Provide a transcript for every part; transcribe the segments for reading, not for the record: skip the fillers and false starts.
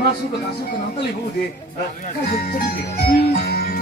이마수가 가수가 남달리 보고 가이드 저기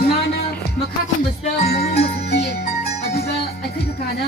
이마나 마카통 버스다 모로 마스키 아두가 아이쿠이 카카나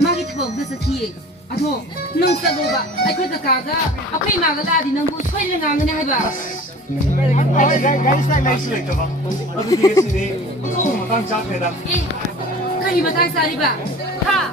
마기 타복 버스키 아도 농사도바 아이쿠이 카카가 아쿠이 마가라디 능부 소일을 강은해 해봐 가이스타 나이스레이터 봐 아두 디게스니 어떤 마당 잡해다 예 카니 마당 사리바 카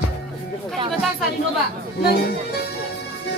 카니 마당 사리노바 능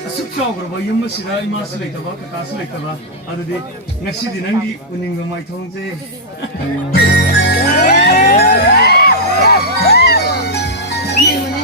숲속으로 뭐 연못이다 이마스를 있다봐 가스를 있다봐 아들이 낚시디 남기 운인 거 많이 통제 이해오네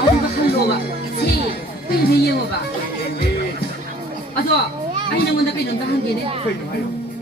아두가 할로바 세 땡세 이해오바 아도 아이는 뭔가 그런가 한 개네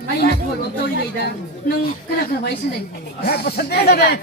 아이는 그걸 어떠리래이다 능 그나그나 와 있으네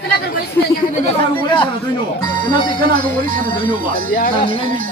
그나그나 와 있으네 하면 그나고 오리 사는 되노 그나고 오리 사는 되노 봐 나니가 미지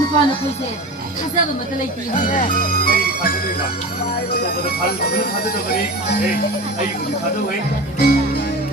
누구하나 보이세 가사가 못 들어있지 가져들다 가져들더니 아이고 가져왜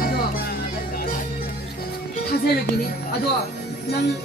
아도 가사를 기네 아도 난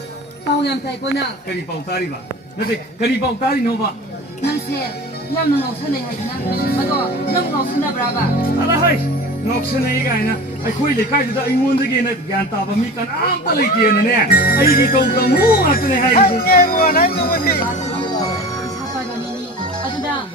바우얌 타이거나 그리 바우다리 봐 근데 그리 바우다리 노봐 난세 얌는 없으네 하이나 아도 능 없으나 브라바 알아하이 녹스네 아니나 아이코이 레카이다 아이몬드게는 간타바 미간 아무도 레이티에네 아이기 동동 무 같네 하이 사파가미니 아도다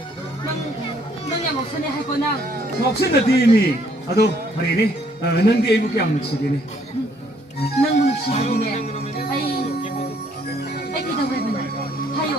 능 없으네 하이거나 녹스네 디미 아도 하리니 능게 이부게 안 미치게네 능 무시기네 아이 기다 왜보나 하요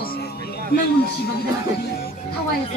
능 무시기다 마타리 타와에세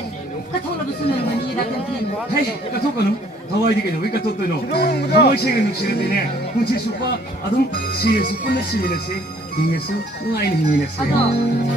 카톨로도 쓰는 거니 라텐텐 헤이 카톡거는 더와이 되게 왜 카톡도노 무엇이게 눅시는데네 군치 수파 아동 시에서 끝내시면서 힘에서 응아이는 힘이네서 아도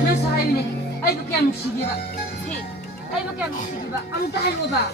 너서 하이네 아이고 그냥 무시기바 세 아이고 그냥 무시기바 아무도 할거 봐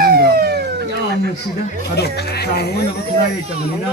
뭔가 야 눅시다 아도 장원 하고 기다려 있다 보니나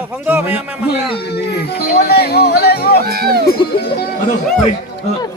아도 빨리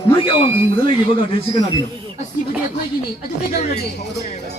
너게 왕 그들에게 뭐가 될 시간 아니노 아시부대 거기니 아주 깨달으게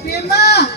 Pima,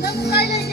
nang kaya lagi.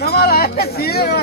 Nama lah, siapa?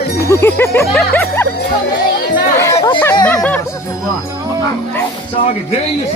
저기 대인에서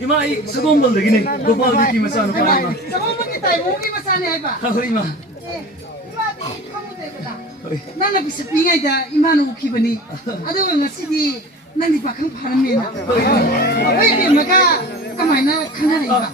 이마 이 수공벌 되기네 고발 느낌에서 하는 거야 Sama kita, mungkin masalah apa? 이마 Ima di kamu deh nana bisa pingai dah imanu kibani. Ada orang ngasih nanti bakang panen. Apa ini maka kemana kana iba?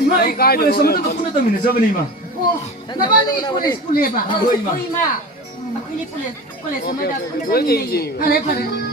이마 이 boleh sama tuh punya temen siapa nih ima Oh, nama lagi kulis ba? Ima aku ini kulit sama dah kulit ini Pare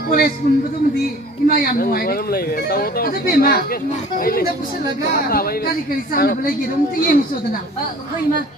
kulis pun betul mesti ima yang muai. Ada bema, kita pusing laga kali sana boleh gitu, mesti yang musuh tu nak. kau ima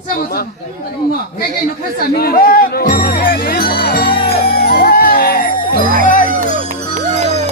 Sama, enggak, kayak ini kerasa minum.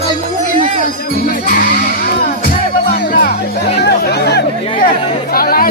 Ay, mungkin masalah seperti Salah.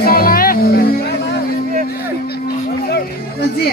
Nanti,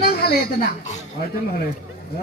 nang halai tanah. itu mah le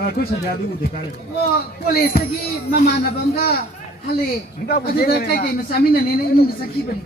aku saja dulu deh kali Oh, polis lagi mama na bangga halai. Ada kayak ini masami nene ini bisa kiban.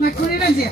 Nak kuri nanti.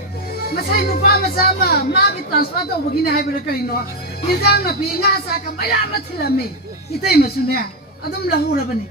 Masai nupa masama, magi transfer tu begini hai berkali no. Nizam na pi ngasa ka bayar mati lami. Itu yang maksudnya. Adum lahur apa ni?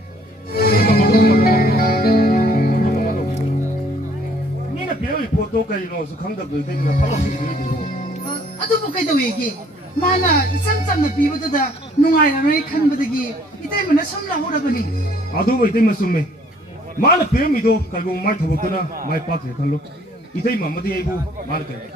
Ni nak pilih foto kali no, sukhang dah beli dengan kalau sih beli dulu. Aduh bukai tu lagi. Mana sam na pi betul dah nungai ramai kan betul. Itu yang mana sam lahur apa ni? Aduh itu masuk me. Mana pilih itu kalau mai thobok tu na mai pat ya kalau. Itu mama dia ibu mana kaya.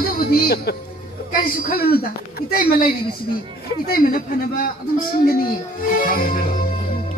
Aduh budi. Kali suka lu dah. Itu yang mana lagi sini. Itu yang mana panaba adum singgani.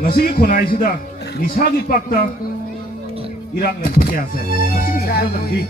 Nasi konai sudah. Nisagi pakta. Irak ni pakai asa. Nasi kita lagi.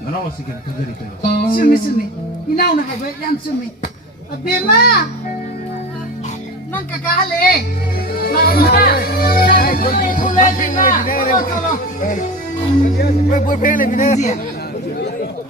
Mana masih kita kerja itu. Sumi. Inau na hai baik yang sumi. Bema. Nang kakak le.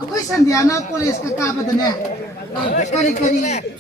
Aku sandiana polis kakak betul kari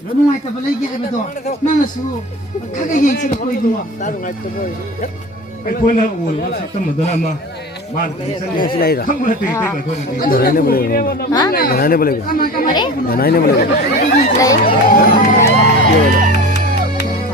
nungai tak boleh lagi betul. Nang suruh kakak yang suruh kau itu. Kau nak ul, masa tu muda nama. 만 한번에 되게 되면 그거는 나이네 boleh. Hah? Naine boleh. Naine boleh.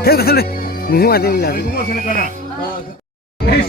Thế cái này, mình không ăn được. 공화 생각하나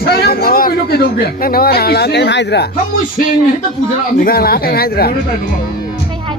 사양 뭐고 이렇게 더게. Cái nó là cái hai rồi. 한 번씩 했다 부자. Người là cái hai rồi. 노래다 누가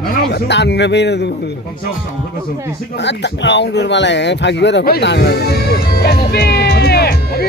나랑 수 Tàn rồi bây giờ. 방송 상황에서 디스가 Ông rồi mà lại phải biết rồi, tàn rồi.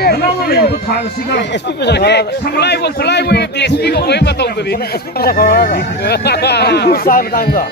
나랑은 이거 다 시간 슬라이브에 DSP가 왜 맞다더니 Sai mà tàn rồi.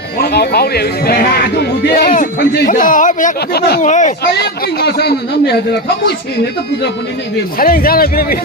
가오리야 야, 좀 무대에 익숙한지. Hỏi bây giờ có cái mông rồi. 사양 가서는 남내 하더라. 한 번씩 했다 부자 보내네 이게 뭐. Cái này ra là cái này.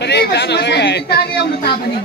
Hindi ba si Masay tagi ang nataban niya?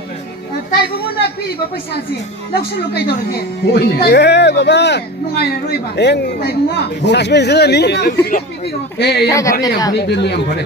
Tayo mo na pi ba pa sa si. Laksalo kay daw niya. 보이네. Eh, baba. Nungay na roy ba? Em Tayo mo. suspense ra ni. 예, 양파네, 빌리 양파네.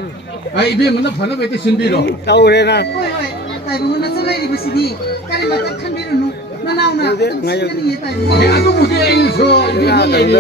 아, 이게 뭐나 파나 베트 신비로. Tao rồi nè. Hoy hoy. Tayo mo na sa lady ba si ni? Kali mata kan biro no. Nanaw na. Kani tayo mo. 야, 또 무대에 있어. 이게 뭐 얘기야.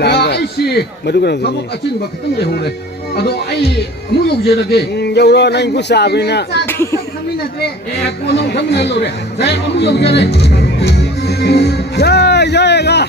야, 아이씨. Mà đúng rồi 사복 gì. 아침 막 그딴 게 홍래. 아, 너 아이 아무 욕제라게. Dâu đó anh cũng xà bên nè. Kami na tre. 예, 꼬농 삼내 노래. 자, 아무 욕제래. Chơi chơi ra.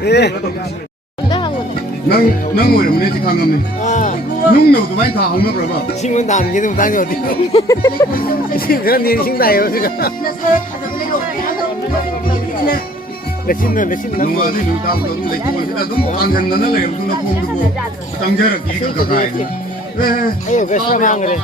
Ê. 난 뭐래 문에 지 강남네. À, 농노도 많이 다 하면 그러 봐. xin muốn tàn cái thằng tàn rồi đi. Xin cái nhìn xin này rồi. Là xin nó. 농아지 누다도 레코는 진짜 너무 안했나는 래. 무슨 공부고 장자를 기가 가야 돼. 네. Ấy về sao mang rồi.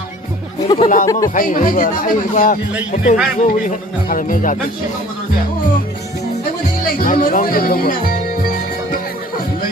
Mình có làm mà hay rồi mà ai qua có tôi vô đi hay là mẹ già đi.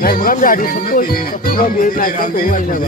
Này một lắm già đi sắp tôi có bị này có tuổi này rồi.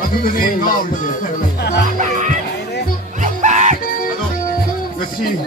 아, 근데 나 그렇지.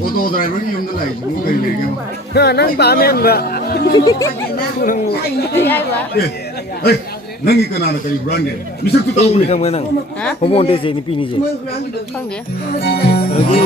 오도 드라이버는 힘들 나이. 누가 이렇게. Ha nang ba men ba. 예. 에이, 능이 끊어는 그 브랜드. 미석도 Đi 따오네. không cái nào. Không muốn để gì đi pin gì. Không đi. Đi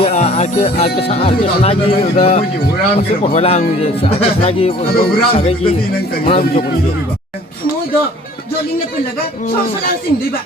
cái sana gì đó. Có phải làm gì cái sana gì cái gì mà làm gì cũng được. Mo do. Joling na pulaga. So lang sing di ba?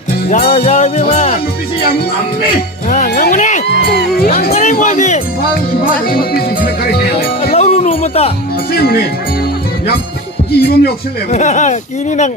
Giờ đi mà. 눈빛이 양남네. À ngang đi. Ngang đi mua gì. 봐, 눈빛이 그냥 가리네. Lâu luôn luôn mà ta. 세문이 양 이름 욕실래. Kini nang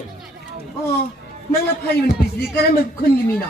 Oh, nang napaliwan bisli ka naman kun gimina.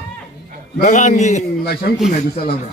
나간이 라이상군 해줄 살라브라.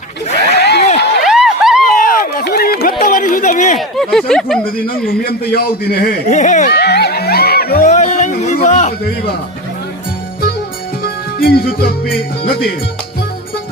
là số đi khất tao đi sudah ni. 라이상군들이 난 놈이한테 야우디네 해. Rồi anh đi ba. 대리바. 임수떡비 나대.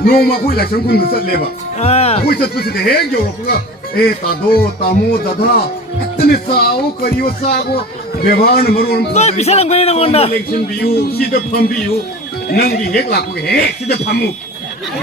노마 거기 라이상군도 살래봐. À. 거기 쳤을 때 해경로가 에 따도 따모 따다 했더니 싸고 거리고 싸고 배반을 모르는 Tôi bị sao làm cái này ngon 렉션 비유 시드팜 비유 능기 핵 갖고 해 시드팜무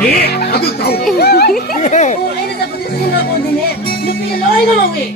해 아주 싸우 Oh, ay nasa pati sino ko din eh. Lupi loy na mo eh.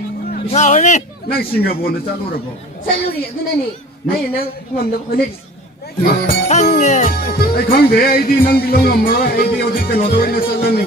Sao vậy? 난 싱가포르는 짜노라고 Saluri, ano na ni? Ayun nang ngam na ko na. Thằng nè. 아이 강대 아이디 난 빌롱 엄마라 아이디 어디 때 너도 있는 살라니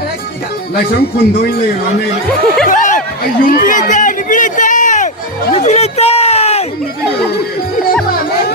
Alas ka. 라이상 군도 있네 너네 아이 용 Đi lên đi lên đi lên Hindi pa men.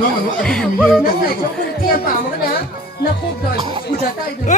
나만 어떻게 Nang 미해요 ay ko kun tiya pa mo na. Naku doy. Kuda tayo doon.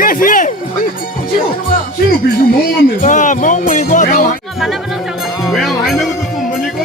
Yes yes. Sino ba? 신우 비주 멍었네 À mong mình qua đâu. 왜 하는 것도 좀 뭐니고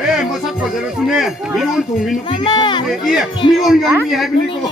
에 뭐 삭고 저를 주네 민원 동민우 비디코네 예 민원 강비 해비니고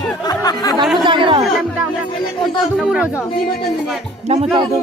Hindi mo tan niya. Namo tayo.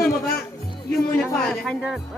Yung mo na pala.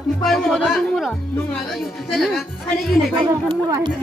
Yung pala mo ba? Nung nga yung talaga. Ano yun eh?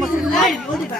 Masalay, o diba?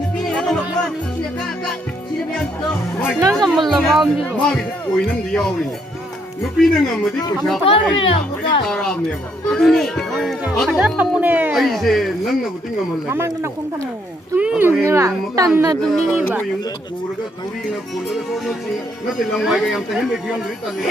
Yung pinagatan mo ko. Sila ba yan to? Nasa malawang dito. 마음이 보이는 네 아우리네 누비는 건 어디 고 따라하네 봐 Ano ni? 아이 이제 능나고 띵가 몰라 Tan na tumingin ba? 구르가 도리나 구르가 소노지 나들 랑와이가 얌타 핸드 비용도 있다니까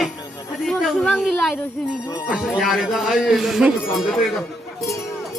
Sumang nilay do sinigo. 야래다 아이 능나 감자대다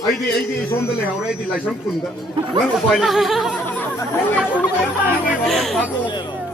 아이디 손들래 하우라 아이디 라이상 군다 난 오빠이네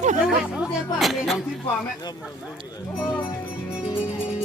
Nang पामे Yang tipa me.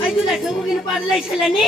आई तो लाइसेंस को किने पार लाइसेंस लेनी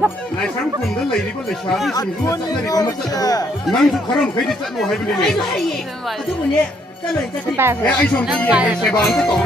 Laisangkhu dah lagi pun lesari singgu macam ni kau macam tu. Nang tu karam kau di cakap hai benda ni. आई तो है ये तो बोले चलो चलो Eh, ai som tu ni sebab anda tahu.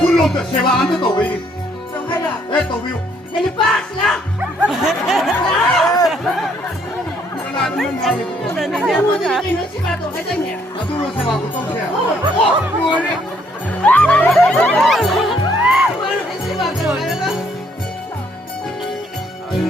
Kulon tu sebab anda tahu ini. तो है ना Eh, tahu you. लेने पास ला मैं मुझे नहीं सिखा तो है जाएंगे Aku rasa sebab aku tahu saya. Oh, kau ni. सिखा तो है ना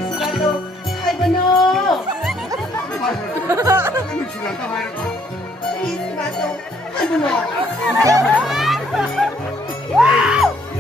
सिखा तो है बनो Ini sudah tahu hai kau. सिखा तो है बनो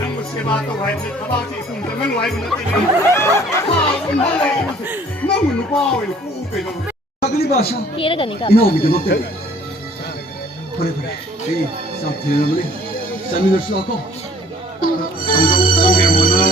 Yang sebab tahu hai ni kau sih sum dengan hai benda ni. Kau pun hai. Nang nu kau ini kau kau. Agli bahasa. Kira kan nikah. Ina ogi demak tadi. Pare pare. Hey, sampai lagi. Seminar suaka. Kau yang mana?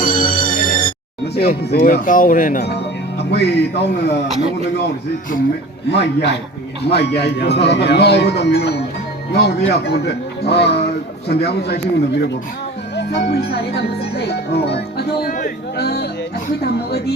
Masih aku Rồi sih. cao này nè. Aku tahu nong ngau ni sih cuma mai yai, ngau aku tahu ni ngau dia pun deh. Sandiang saya sih nak biar apa? 사뿐히 살이 담았을때 아도 aku 담먹어디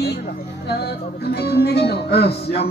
kamai kamnani no Yang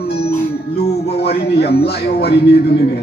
lu bawa ini, yang lain bawa ini tu ni.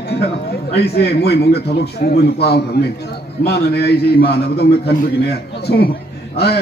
Aise, moi mungkin thaluk subuh numpang kami. Mana ni aise mana, betul nak kan begini. Semua,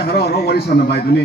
harau wari sana baik tu ni.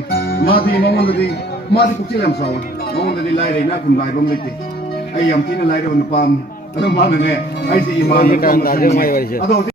Mati kecil yang sawa. Mungkin tadi lain nak pun lain bom lagi. Yang tina lain pun numpang. Ada mana ni? Aise mana? Aduh.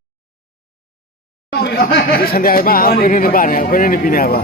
Sandiang apa? Ini ni apa ni? Ini ni pini apa?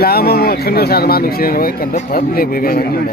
Lama mau kena sana mana sini? Kan dah pernah beli beli ni.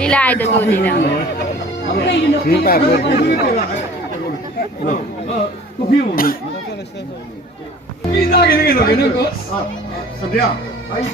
Lila ada tu Lila. Ini apa? Kopi mana? Kita gini kau. Sandiang,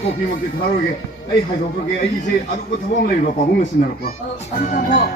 kopi mungkin taruh ke? Hai dokter ke? Aise, aduh betul lagi lupa bunga sinar apa? 아까 뭐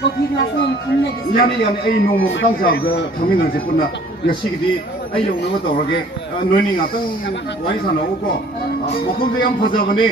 거기 가서 kamnani Yani nong tang sa kami nang sepun na yasigi yung nama tahu ke noni ngatang wari sana ko makom de yang phasa bane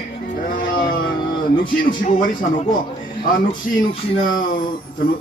nuksi ko wari sana ko nuksi na jano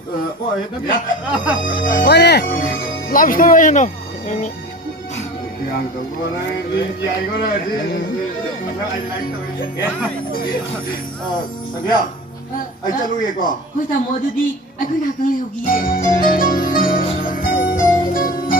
Mana? Love story ni no. yang tu ko na ya ko na I like to Sandia ai chalu ye ko 거기 다 모두디 거기 가까이 여기에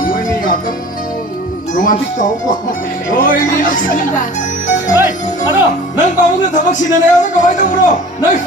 noni ngatang romantic tahu ko 어이, 시기가 어이, 알아. 난 바보들 더벅시네 내가 그거 많이 물어. 난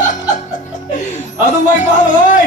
아도 많이 봐라. 어이.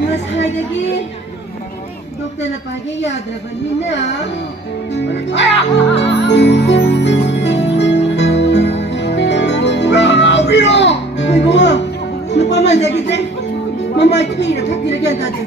Mas lagi dokter nak pakai ya ada benina Oi bunga, lupa manja kita. Mama itu kira tak kira kan tadi.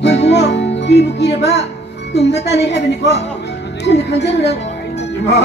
Oi bunga, ibu kira ba, tunggu tani hebat ni kok. Kena kanjar udah. Ima,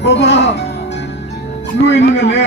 Baba, lu ini nene,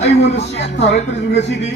I want to see tarik terus juga sini.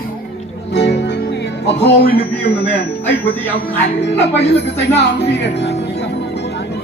Apa ini biam nene, I buat yang kan apa yang lebih saya nak ni.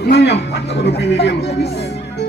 Nang yang patut aku pilih biam.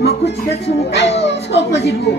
Maku jika sungkan sopo jibu.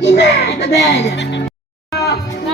Ina bebel.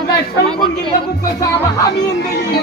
Laisangkhu kita buka sama kami yang ini.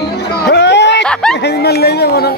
Hei, mana lagi mana?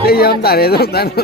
Meiyam tak ada tu, tak ada.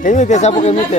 Kami tu siapa kami tu?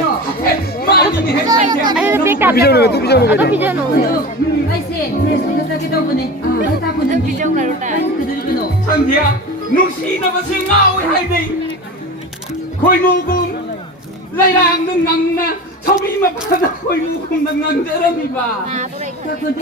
Ayo beka. Bijak tu, bijak tu. Aku bijak no. 아이세 그렇게 더보네 해다보는 bijak na ruta. 그들이구나 Sandia, nuksi na ba si ngau hai ni? Khoi mung kum, lai lang nung ngang na, chobi ma pa na khoi mung kum nang ngang derami ba? 사건도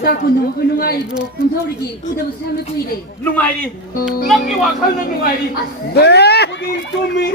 사건도 훌륭하이고 군터우리기 그대로 삶을 이래 Nungai di, nang iwa kal na nungai di. Kuding tumi,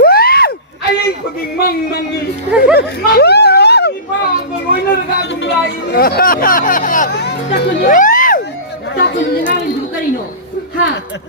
ay kuding mang mangi, mang iba ko loy na nagagumlay. 사건이 사건이 나는 누가리노 ha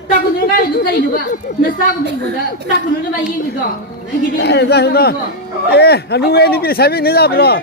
ta ko ngai lu kai lu ba na sa ko ding ko da ta ko lu ma yin ni do hai gi 에, 자, 자. 에, 누구 애니 비 사비 내자 불어.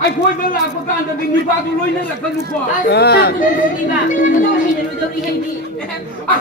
ไอ้คุยเวลาประกันจะมีปลาตัวลอยนั่นแหละก็รู้ก่อน ta ko lu si ba ko do hai lu do hai ni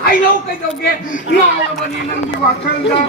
ไอ้เราไอ้เจ้าแกงาวันนี้นั่งดีว่าคันละ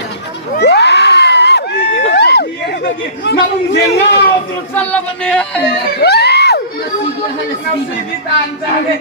มาอุ้งเสียงงาตัวสั่นละวันนี้ Nasi tan jare.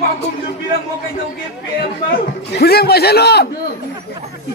Pak kum bilang mau kayak jauh gitu. 고생 마실로.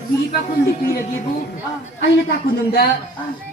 Si pa kun di pila gibu. Ay na ta kun nungda.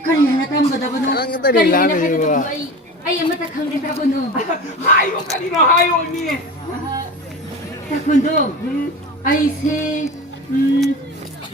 Kari na tam bada bano. Kari na kay to ay ang mata khang ta bano. Hayo kanino hayo ni. Ta kun do. Ay se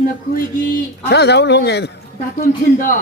na kuy gi. 자, 자, 오늘 홍해. Ta tom thin do.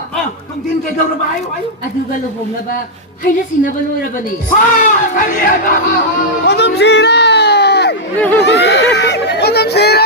Tom thin kayak jauh lebay ayo. Aduga lo bong na ba. Hay na sinabalo ra ba ni. Ha, kalian. 어둠 시래. 어둠 시래.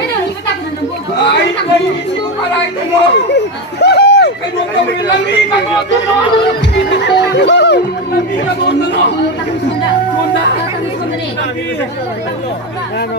Ay na ni ta kun nung bo. Ay, ay, sino pala ito mo? Kaya nung kami lami ka mo ito no. Lami ka mo ito no. Sunda. Sunda. Sunda ni. 나노.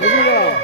누구야?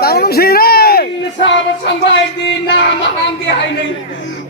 땅놈 시래. Sahabat sampai di nama kami ini.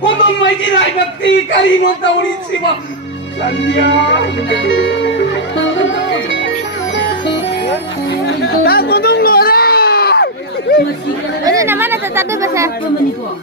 Kudu mai di rai bakti kali no tawri siwa. Kalian. 나 고등 놀아. Ano naman natatado ba sa? Pamani ko.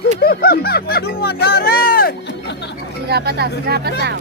Sigapat daw.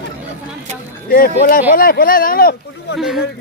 예, 볼라 나노.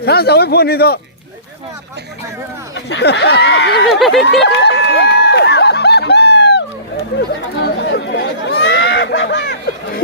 산사 왜 보니도.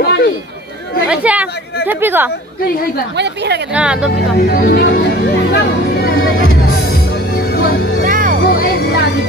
Mani. Acha, tapi ko. Kari hay ba? Wala pihira kita. Ah, dobi ko. Ko ay lagi.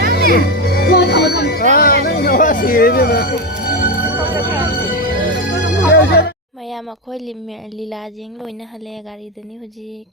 Ko thao thang. 아, 너 나와 시래잖아. Meiyam akhoi limmer Lila jing loina hale gari dani huji